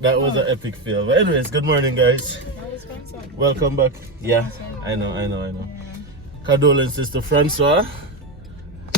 That was an epic fail. But anyways, good morning, guys. Welcome back. Yeah, I know. Condolences to Francois.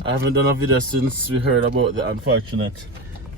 I haven't done a video since we heard about the unfortunate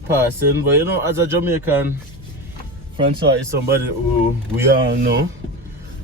passing. But you know, as a Jamaican, Francois is somebody who we all know.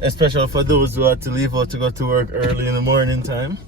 Especially for those who had to leave out to go to work early in the morning time.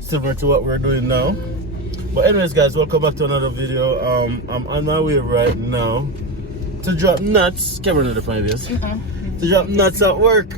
Similar to what we're doing now. But anyways, guys, welcome back to another video. I'm on my way right now to drop nuts. Cameron of the 5 years. To drop nuts at work.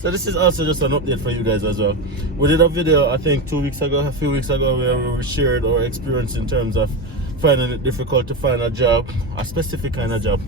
So this is also just an update for you guys as well. We did a video, I think a few weeks ago, where we shared our experience in terms of finding it difficult to find a job, a specific kind of job.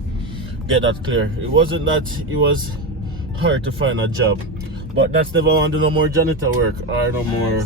Get that clear. It wasn't that it was hard to find a job, but that's never want to do no more janitor work or no more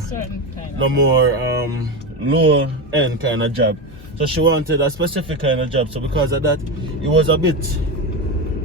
low end kind of job. So she wanted a specific kind of job. So because of that, it was a bit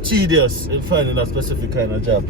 tedious in finding a specific kind of job.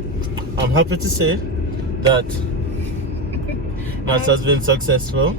I'm happy to say that Nats has been successful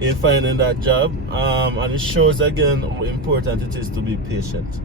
in finding that job, and it shows again how important it is to be patient.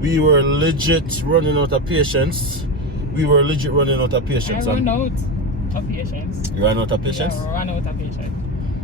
We were legit running out of patience. I ran out of patience. You ran out of patience? Yeah, I ran out of patience.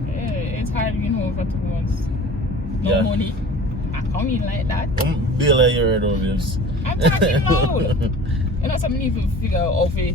It's hard being home for 2 months. No money. I come in like that. Bill a year ago, babes. I'm talking loud. You know, something you need to figure out of it.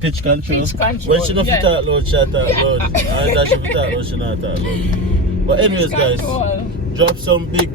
Pitch control. When she not talk loud, she talk loud. And that she talk loud, she not talk loud. But anyways, guys, drop some big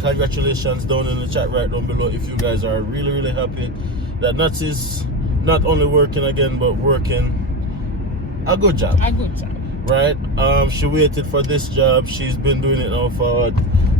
congratulations down in the chat right down below if you guys are really happy that Nats is not only working again, but working a good job. Right? She waited for this job. She's been doing it now for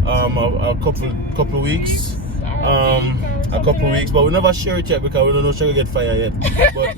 a couple weeks. A couple weeks, but we never share it yet because we don't know she'll get fired yet. But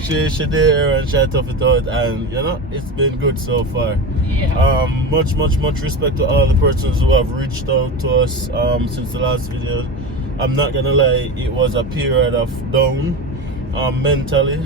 she there and she tough it out, and you know, it's been good so far. Yeah. Much respect to all the persons who have reached out to us since the last video. I'm not gonna lie, it was a period of down mentally.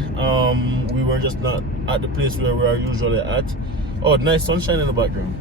We were just not at the place where we are usually at. Oh, nice sunshine in the background.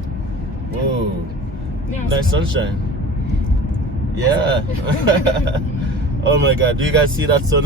Whoa, nice sunshine. Yeah. Oh my god, do you guys see that sun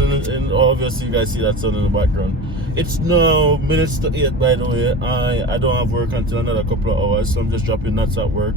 obviously you guys see that sun in the background. It's now minutes to 8, by the way. I don't have work until another couple of hours, so I'm just dropping nuts at work,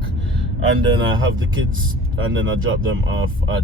and then I have the kids, and then I drop them off at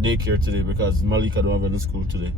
daycare today because Malika don't have any school today.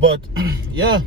But yeah,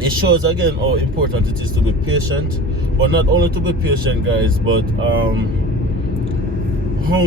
it shows again how important it is to be patient, but not only to be patient, guys, but how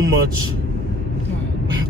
much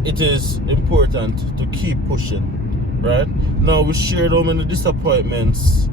it is important to keep pushing, right? Now, we shared how many disappointments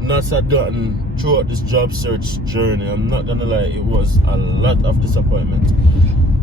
Nats had gotten throughout this job search journey. I'm not gonna lie, it was a lot of disappointment.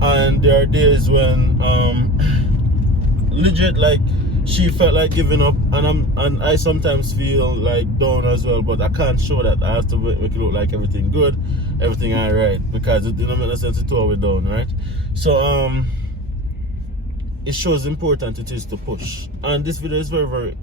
And there are days when legit, like, she felt like giving up, and I sometimes feel like down as well, but I can't show that. I have to make it look like everything good, everything alright, because it didn't make no sense to throw it down, right? So it shows important it is to push, and this video is very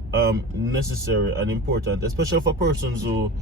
necessary and important, especially for persons who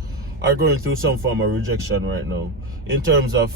are going through some form of rejection right now, in terms of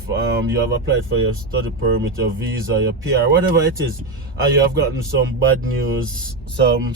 you have applied for your study permit, your visa, your PR, whatever it is, and you have gotten some bad news, some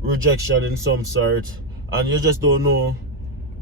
rejection in some sort, and you just don't know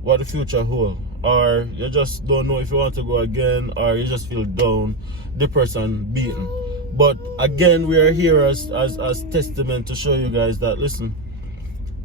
what the future holds, or you just don't know if you want to go again, or you just feel down, depressed and beaten. But again, we are here as testament to show you guys that, listen,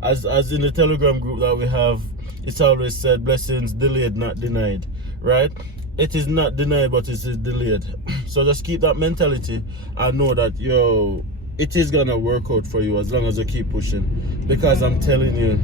as in the Telegram group that we have, it's always said, blessings delayed, not denied, right? It is not denied, but it is delayed. So just keep that mentality and know that, yo, it is gonna work out for you as long as you keep pushing, because I'm telling you,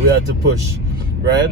we have to push, right?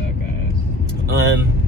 And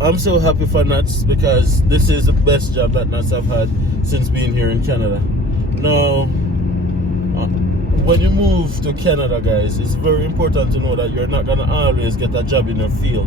I'm so happy for Nats, because this is the best job that Nats have had since being here in Canada. Now, when you move to Canada, guys, it's very important to know that you're not gonna always get a job in your field.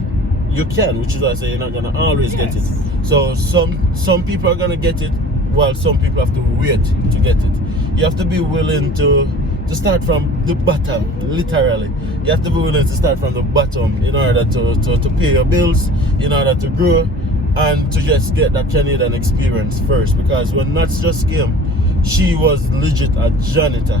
You can, which is why I say you're not gonna always get it. So some people are gonna get it, while some people have to wait to get it. You have to be willing to to start from the bottom, literally. You have to be willing to start from the bottom in order to pay your bills, in order to grow, and to just get that Canadian experience first. Because when Nats just came, she was legit a janitor.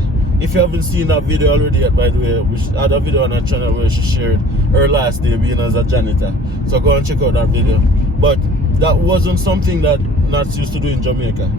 If you haven't seen that video already yet, by the way, we had a video on our channel where she shared her last day being as a janitor. So go and check out that video. But that wasn't something that Nats used to do in Jamaica,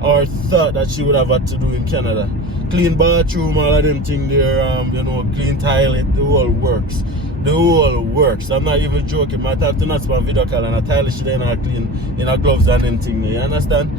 or thought that she would have had to do in Canada. Clean bathroom, all of them things there, you know, clean toilet, the whole works. The whole works. I'm not even joking. I talked to Nats on video call and I toilet she didn't have clean in her gloves and them things there. You understand?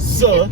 So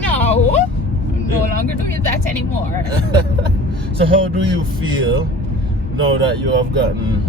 No, I'm no longer doing that anymore. So how do you feel now that you have gotten,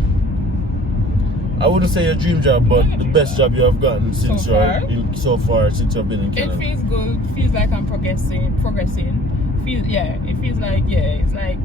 I wouldn't say your dream job, but the best job you have gotten since so far since you've been in Canada? It feels good. Feels like I'm progressing. It feels like it's like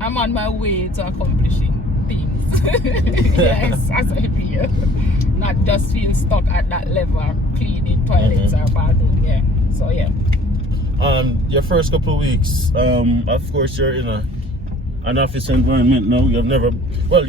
I'm on my way to accomplishing things. Yes, as I feel. Not just feel stuck at that level, cleaning toilets or bathroom. Yeah. So yeah. Your first couple of weeks, of course you're in an office environment now. You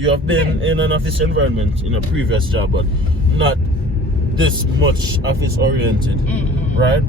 have been in an office environment in a previous job, but not this much office oriented, right?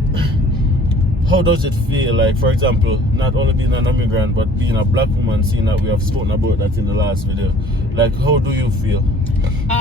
How does it feel, like, for example, not only being an immigrant but being a black woman, seeing that we have spoken about that in the last video? Like, how do you feel?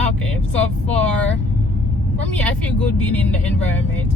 Okay, so for me, I feel good being in the environment.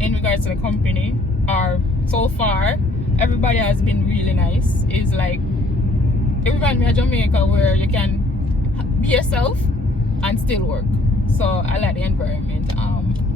In regards to the company, or so far, everybody has been really nice. It's like, it reminds me of Jamaica, where you can be yourself and still work. So I like the environment.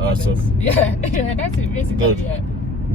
Awesome. Yeah, that's it basically. Good. Yeah.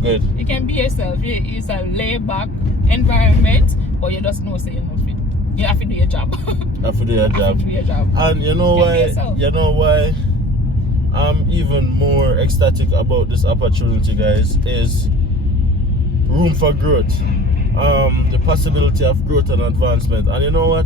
Good. You can be yourself. It's a laid back environment, but you just know say you have to do your job. Have to do your job. And you know why I'm even more ecstatic about this opportunity, guys, is room for growth. The possibility of growth and advancement. And you know what?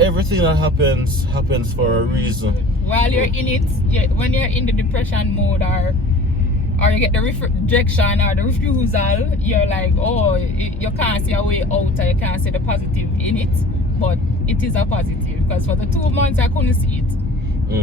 Everything that happens for a reason. While you're in it, when you're in the depression mode, or you get the rejection or the refusal, you're like, oh, you can't see a way out, or you can't see the positive in it. But it is a positive, because for the 2 months I couldn't see it.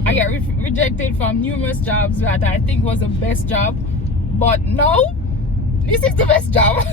I get rejected from numerous jobs that I think was the best job, but now this is the best job.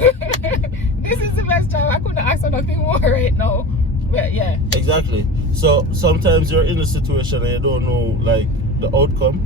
This is the best job. I couldn't ask for nothing more right now. But yeah. Exactly. So sometimes you're in a situation and you don't know, like, the outcome,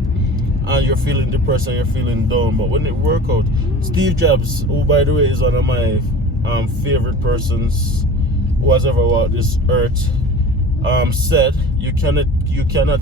and you're feeling depressed and you're feeling down. But when it works out, Steve Jobs, who by the way is one of my favorite persons who has ever walked this earth, said you cannot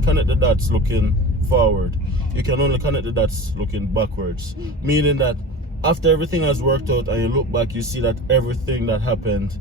connect the dots looking forward. You can only connect the dots looking backwards. Meaning that after everything has worked out and you look back, you see that everything that happened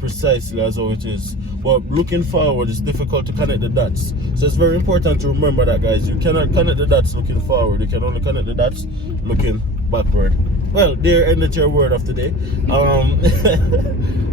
precisely as how it is. But looking forward, it's difficult to connect the dots. So it's very important to remember that, guys. You cannot connect the dots looking forward. You can only connect the dots looking backward. Well, there ended your word of the day.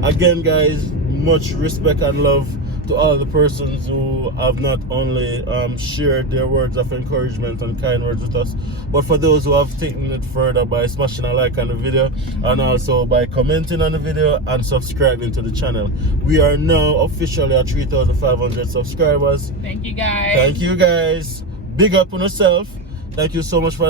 Again, guys, much respect and love to all the persons who have not only shared their words of encouragement and kind words with us, but for those who have taken it further by smashing a like on the video, and also by commenting on the video and subscribing to the channel. We are now officially at 3,500 subscribers. Thank you, guys. Thank you, guys. Big up on yourself. Thank you so much for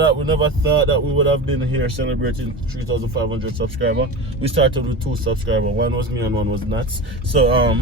that. We never thought that we would have been here celebrating 3,500 subscribers. We started with 2 subscribers. One was me and one was Nats. So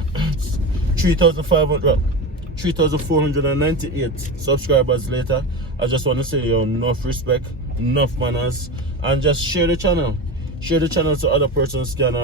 3,498 subscribers later. I just want to say, enough respect, enough manners, and just share the channel. Share the channel so other persons can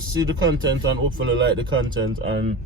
see the content and hopefully like the content and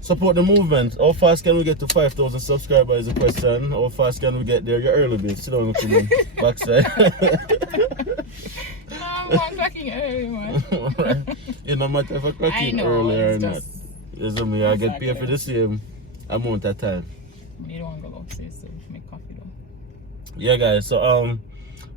support the movement. How fast can we get to 5,000 subscribers is the question. How fast can we get there? You're early, babe. Sit down, look at me. Backside. I'm clocking early, man. Right. It no matter if I clock in early or not. Listen, me, I get paid for the same amount of time. You don't want to go upstairs to make coffee though. Yeah, guys. So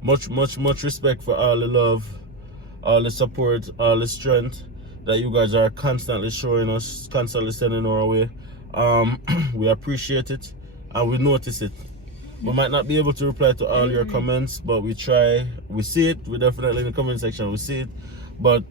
much respect for all the love, all the support, all the strength that you guys are constantly showing us, constantly sending our way. We appreciate it and we notice it. We might not be able to reply to all your comments, but we try. We see it. We definitely in the comment section. We see it, but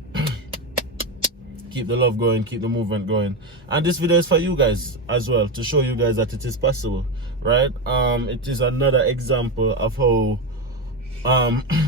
keep the love going, keep the movement going. And this video is for you guys as well, to show you guys that it is possible, right? It is another example of how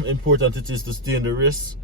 important it is to stay in the race,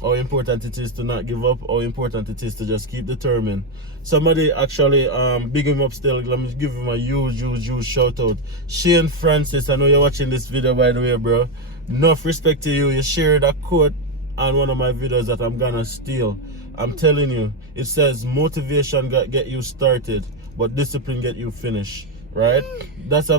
how important it is to not give up, how important it is to just keep determined. Somebody actually big him up still. Let me give him a huge shout out. Shane Francis, I know you're watching this video, by the way, bro. Enough respect to you. You shared a quote on one of my videos that I'm gonna steal. I'm telling you, it says motivation get you started, but discipline get you finished, right? That's a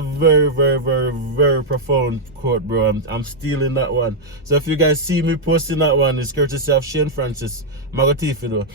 very profound quote, bro. I'm stealing that one. So if you guys see me posting that one, it's courtesy of Shane Francis Magatifido.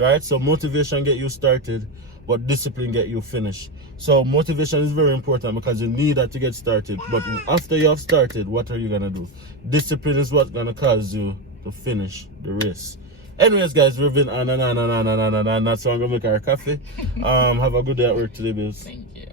Right? So motivation get you started, but discipline get you finished. So motivation is very important because you need that to get started. But after you have started, what are you gonna do? Discipline is what's gonna cause you to finish the race. Anyways, guys, we've been on and that's why I'm gonna make our coffee. Have a good day at work today, babes. Thank you.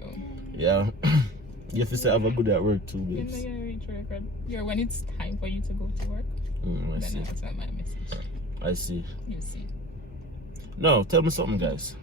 Yeah. You have to say have a good day at work too, babes. Yeah, when it's time for you to go to work, I then see. I send my message. I see. You see. No, tell me something, guys.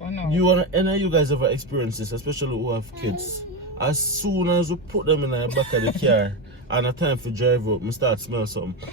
Oh no. Any of you guys ever experienced this, especially who have kids? As soon as we put them in the back of the car and a time for drive up, I start smelling something.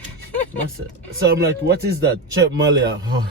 So I'm like, what is that? Check Malia. Oh.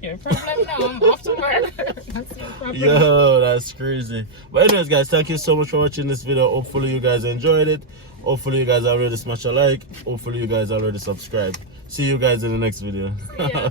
Your problem now, I'm off to work. That's your problem. Yo, that's crazy. But anyways, guys, thank you so much for watching this video. Hopefully you guys enjoyed it. Hopefully you guys already smash a like. Hopefully you guys already subscribed. See you guys in the next video. Yeah.